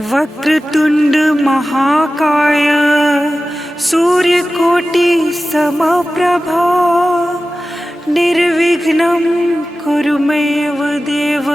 वक्रतुंड महाकाय सूर्यकोटि समप्रभा निर्विघ्नं कुरु मे देव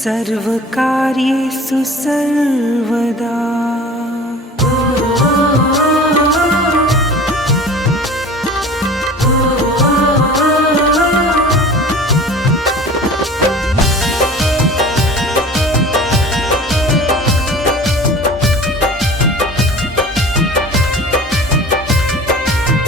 सर्वकार्येषु सर्वदा।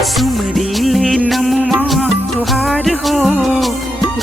सुमरीले नमवा तुहार हो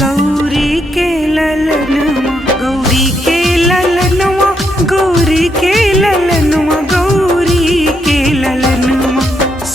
गौरी के ललनवा, गौरी के ललनवा, गौरी के ललनवा, गौरी के ललनवा।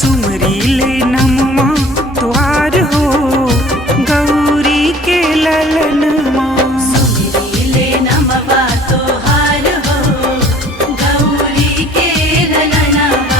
सुमरीले नमवा तुहार हो गौरी के ललनवा। सुमरीले नमवा तुहार हो गौरी के ललनवा।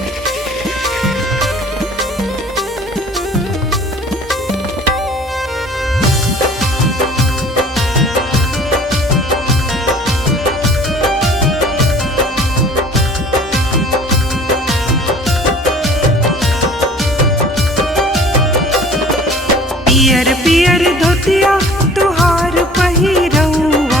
पियर पियर धोतिया तुहार पहिरौआ,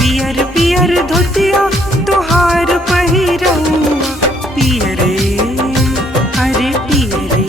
पियर पियर धोतिया तुहार पहिरौआ। पियरे अरे पियरे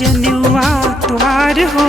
जनुआ तुहार हो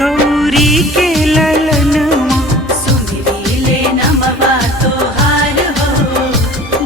गौरी के ललनवा। सुमरीले नमवा तुहार हो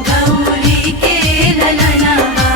गौरी के ललनवा।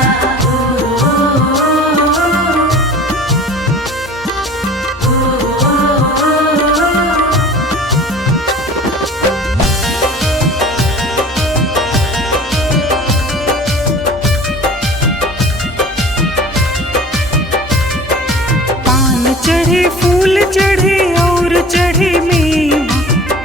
पान चढ़े फूल चढ़े और चढ़े मेवा,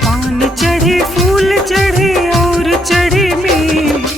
पान चढ़े फूल चढ़े और चढ़े मेवा।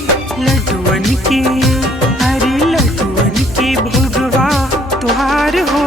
लड्डुअन के अरे लड्डुअन के भोगवा तुहार हो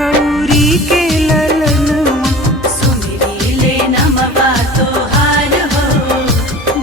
गौरी के ललनवा। सुमरीले नमवा तुहार हो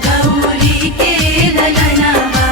गौरी के ललनवा।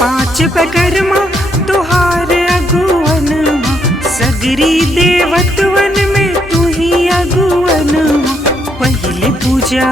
पांच पकरमा तुहार अगुवनवा, सगरी देवतवन में तू ही अगुवनवा। पहले पूजा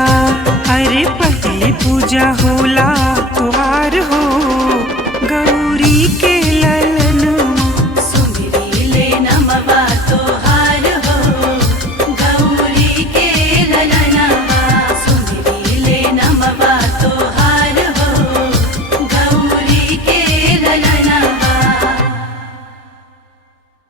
अरे पहले पूजा होला